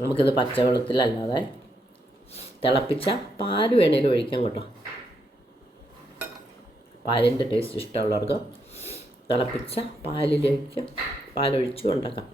നമുക്കിത് പച്ചവെള്ളത്തിലല്ലാതെ തിളപ്പിച്ച പാൽ വേണേലും ഒഴിക്കാം കേട്ടോ. പാലിൻ്റെ ടേസ്റ്റ് ഇഷ്ടമുള്ളവർക്ക് തിളപ്പിച്ച പാലിലേക്ക് പാലൊഴിച്ച് ഉണ്ടാക്കാം.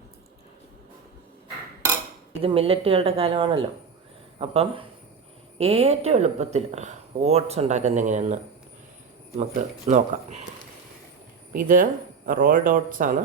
ഇത് മില്ലറ്റുകളുടെ കാലമാണല്ലോ, അപ്പം ഏറ്റവും എളുപ്പത്തിൽ ഓട്സ് ഉണ്ടാക്കുന്നത് എങ്ങനെയെന്ന് നമുക്ക് നോക്കാം. ഇത് റോൾഡ് ഓട്സാണ്,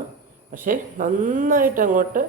പക്ഷേ നന്നായിട്ട് അങ്ങോട്ട്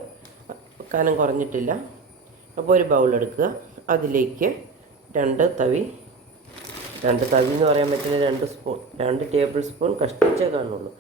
കനം കുറഞ്ഞിട്ടില്ല. അപ്പോൾ ഒരു ബൗൾ എടുക്കുക, അതിലേക്ക് രണ്ട് തവി എന്ന് പറയാൻ പറ്റില്ല, 2 ടേബിൾ സ്പൂൺ കഷ്ടിച്ചേ കാണുള്ളൂ,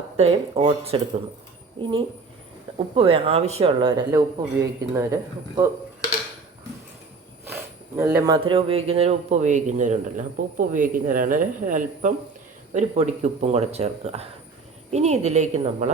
അത്രയും ഓട്സ് എടുക്കുന്നു. ഇനി ഉപ്പ് ആവശ്യമുള്ളവരല്ല ഉപ്പ് ഉപയോഗിക്കുന്നവർ, ഉപ്പ് നല്ല മധുരം ഉപയോഗിക്കുന്നവർ, ഉപ്പ് ഉപയോഗിക്കുന്നവരുണ്ടല്ലോ. അപ്പോൾ ഉപ്പ് ഉപയോഗിക്കുന്നവരാണ് അല്പം ഒരു പൊടിക്ക് ഉപ്പും കൂടെ ചേർക്കുക. ഇനി ഇതിലേക്ക് നമ്മൾ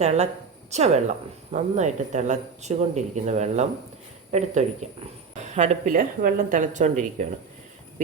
തിളച്ച വെള്ളം, നന്നായിട്ട് തിളച്ചുകൊണ്ടിരിക്കുന്ന വെള്ളം എടുത്തൊഴിക്കാം. അടുപ്പിൽ വെള്ളം തിളച്ചുകൊണ്ടിരിക്കുകയാണ്.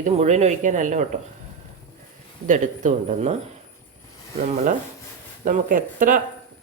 ഇത് മുഴുവൻ ഒഴിക്കാനല്ല കേട്ടോ, ഇതെടുത്തുകൊണ്ടെന്ന് നമുക്ക് എത്ര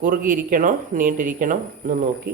കുറുകിയിരിക്കണോ നീണ്ടിരിക്കണോ എന്ന് നോക്കി.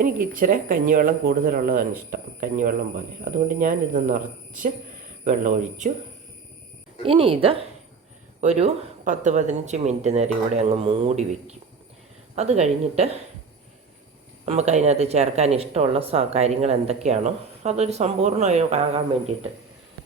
എനിക്ക് ഇച്ചിരി കഞ്ഞിവെള്ളം കൂടുതലുള്ളതാണ് ഇഷ്ടം, കഞ്ഞിവെള്ളം പോലെ. അതുകൊണ്ട് ഞാനിത് നിറച്ച് വെള്ളം ഒഴിച്ചു. ഇനി ഇത് ഒരു 10-15 മിനിറ്റ് നേരം ഇവിടെ അങ്ങ് മൂടി വയ്ക്കും. അത് കഴിഞ്ഞിട്ട് നമുക്ക് അതിനകത്ത് ചേർക്കാൻ ഇഷ്ടമുള്ള കാര്യങ്ങൾ എന്തൊക്കെയാണോ അതൊരു സമ്പൂർണ്ണമായി ആകാൻ വേണ്ടിയിട്ട്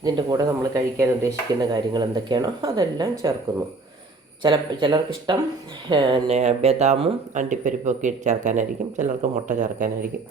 ഇതിൻ്റെ കൂടെ നമ്മൾ കഴിക്കാൻ ഉദ്ദേശിക്കുന്ന കാര്യങ്ങൾ എന്തൊക്കെയാണോ അതെല്ലാം ചേർക്കുന്നു. ചിലർക്കിഷ്ടം ബദാമും അണ്ടിപ്പരിപ്പും ഒക്കെ ചേർക്കാനായിരിക്കും, ചിലർക്ക് മുട്ട ചേർക്കാനായിരിക്കും,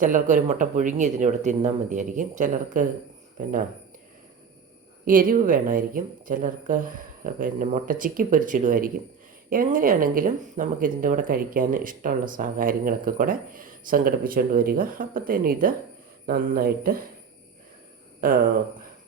ചിലർക്കൊരു മുട്ട പുഴുങ്ങി ഇതിൻ്റെ കൂടെ തിന്നാൽ മതിയായിരിക്കും, ചിലർക്ക് എരിവ് വേണമായിരിക്കും, ചിലർക്ക് മുട്ട ചിക്കി പൊരിച്ചിടുമായിരിക്കും. എങ്ങനെയാണെങ്കിലും നമുക്കിതിൻ്റെ കൂടെ കഴിക്കാൻ ഇഷ്ടമുള്ള കാര്യങ്ങളൊക്കെ കൂടെ സംഘടിപ്പിച്ചുകൊണ്ട് വരിക. അപ്പോഴത്തേനും ഇത് നന്നായിട്ട്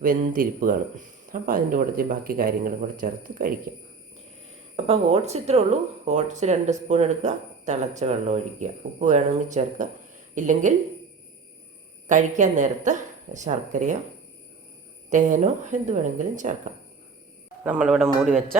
വെന്തിരിപ്പ് കാണും. അപ്പോൾ അതിൻ്റെ കൂടെ ബാക്കി കാര്യങ്ങളും കൂടെ ചേർത്ത് കഴിക്കാം. അപ്പോൾ ഓട്സ് ഇത്രേ ഉള്ളൂ. ഓട്സ് 2 സ്പൂൺ എടുക്കുക, തിളച്ച വെള്ളം ഒഴിക്കുക, ഉപ്പ് വേണമെങ്കിൽ ചേർക്കുക, ഇല്ലെങ്കിൽ കഴിക്കാൻ നേരത്ത് ശർക്കരയോ തേനോ എന്ത് വേണമെങ്കിലും ചേർക്കാം. നമ്മളിവിടെ മൂടി വെച്ച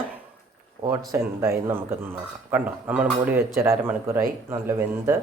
ഓട്സ് എന്തായെന്ന് നമുക്കൊന്ന് നോക്കാം. കണ്ടോ, നമ്മൾ മൂടി വെച്ച 1/2 മണിക്കൂറായി, നല്ല വെന്ത്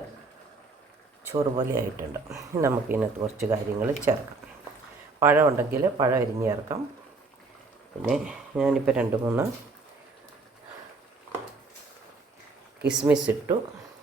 ചോറ് പോലെ ആയിട്ടുണ്ട്. നമുക്കിതിനകത്ത് കുറച്ച് കാര്യങ്ങൾ ചേർക്കാം. പഴം ഉണ്ടെങ്കിൽ പഴം അരിഞ്ഞ് ചേർക്കാം. പിന്നെ ഞാനിപ്പോൾ 2-3 കിസ്മിസ് ഇട്ടു,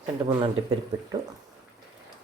2-3 അണ്ടിപ്പരിപ്പിട്ടു,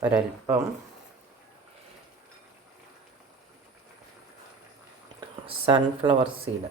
ഒരൽപ്പം സൺഫ്ലവർ സീഡ്,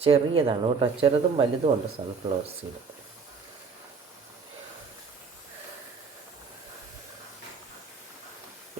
ചെറിയതാണ് കേട്ടോ, ചെറുതും വലുതും ഉണ്ട് സൺഫ്ലവർ സീഡ്.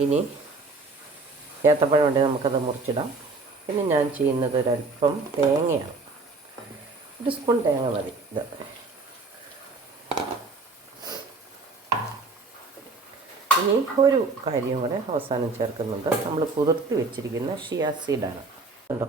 ഇനി ഏത്തപ്പഴം ഉണ്ടെങ്കിൽ നമുക്കത് മുറിച്ചിടാം. പിന്നെ ഞാൻ ചെയ്യുന്നത് ഒരല്പം തേങ്ങയാണ്, 1 സ്പൂൺ തേങ്ങ മതി. ഇത് ഇനി ഒരു കാര്യം കൂടെ അവസാനം ചേർക്കുന്നുണ്ട്. നമ്മൾ കുതിർത്തി വെച്ചിരിക്കുന്ന ഷിയ സീഡാണ്,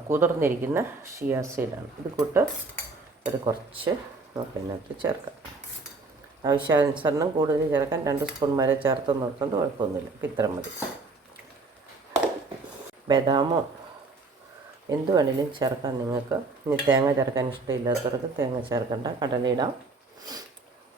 കുതിർന്നിരിക്കുന്ന ഷിയ സീഡാണ്. ഇത് കൂട്ട് ഒരു കുറച്ച് നമുക്കതിനകത്ത് ചേർക്കാം. ആവശ്യാനുസരണം കൂടുതൽ ചേർക്കാൻ 2 സ്പൂൺ വരെ ചേർത്ത് നിർത്തുന്നത് കുഴപ്പമൊന്നുമില്ല. അപ്പം ഇത്ര മതി. ബദാമോ എന്ത് വേണമെങ്കിലും ചേർക്കാം നിങ്ങൾക്ക്. ഇനി തേങ്ങ ചേർക്കാൻ ഇഷ്ടമില്ലാത്തവർക്ക് തേങ്ങ ചേർക്കണ്ട, കടലയിടാം.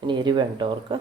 ഇനി എരിവ് വേണ്ടവർക്ക്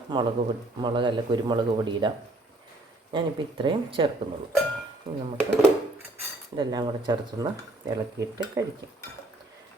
മുളകല്ല കുരുമുളക് പൊടി ഇടാം. ഞാനിപ്പോൾ ഇത്രയും ചേർക്കുന്നുള്ളൂ. നമുക്ക് ഇതെല്ലാം കൂടെ ചേർത്തൊന്ന് ഇളക്കിയിട്ട് കഴിക്കാം.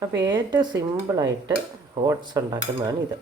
അപ്പോൾ ഏറ്റവും സിമ്പിളായിട്ട് ഓട്സ് ഉണ്ടാക്കുന്നതാണ് ഇത്.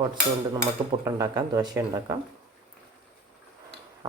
ഓട്സ് കൊണ്ട് നമുക്ക് പുട്ടുണ്ടാക്കാം, ദോശ ഉണ്ടാക്കാം,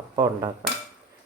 അപ്പം ഉണ്ടാക്കാം,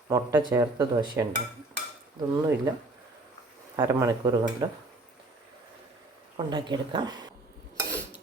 മുട്ട ചേർത്ത് ദോശ ഉണ്ടാക്കാം. ഇതൊന്നുമില്ല, 1/2 മണിക്കൂർ കൊണ്ട് ഉണ്ടാക്കിയെടുക്കാം.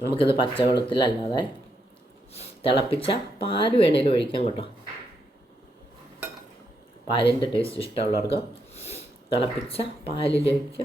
നമുക്കിത് പച്ചവെള്ളത്തിലല്ലാതെ തിളപ്പിച്ച പാൽ വേണേലും ഒഴിക്കാം കേട്ടോ. പാലിൻ്റെ ടേസ്റ്റ് ഇഷ്ടമുള്ളവർക്ക് തിളപ്പിച്ച പാലിലേക്ക്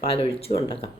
പാലൊഴിച്ച് ഉണ്ടാക്കാം.